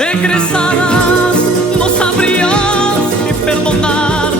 regresarás, no sabrías ni perdonar,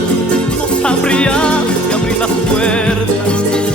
no sabrías ni abrir las puertas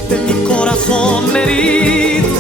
de mi corazón herido,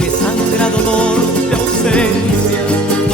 que sangra dolor de ausencia,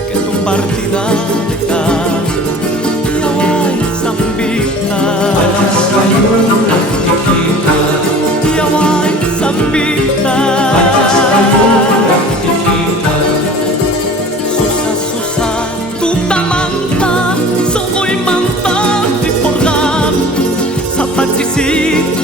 que tu partida dejaste. Yaway, Zambita, Yaway, Zambita,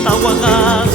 tawagas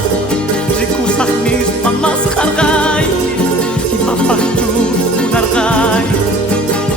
rikusahnis pamas hargay ipapahjus kunargay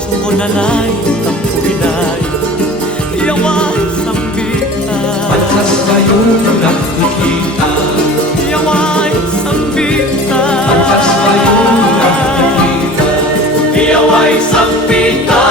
sungonanay tampurinay Yaway, Zambita, Patas kayong nakikita. Yaway, Zambita, Patas kayong nakikita. Yaway, Zambita.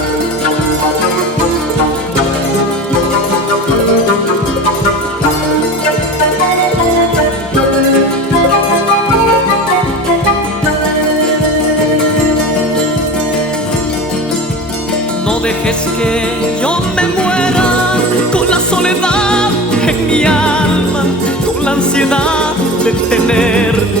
No dejes que yo me muera con la soledad en mi alma, con la ansiedad de tenerte,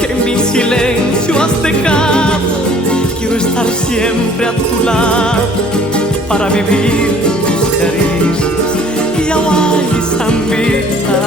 que en mi silencio has dejado. Quiero estar siempre a tu lado para vivir tus caricias. Yaway, Zambita,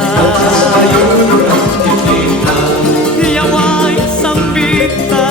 Yaway, Zambita,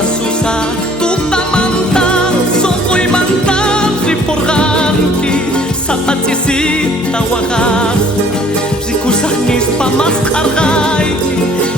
Susa, tutamanta, soko'y manta, riporganki, sapatsisita, wagas, rikusahnis pamas hargay,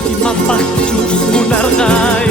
imapachus munargay,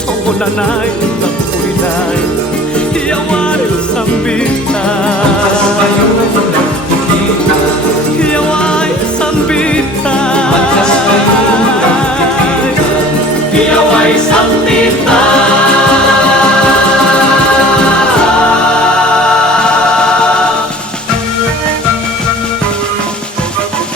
songonanay, tampurinay, Yaway, Zambita.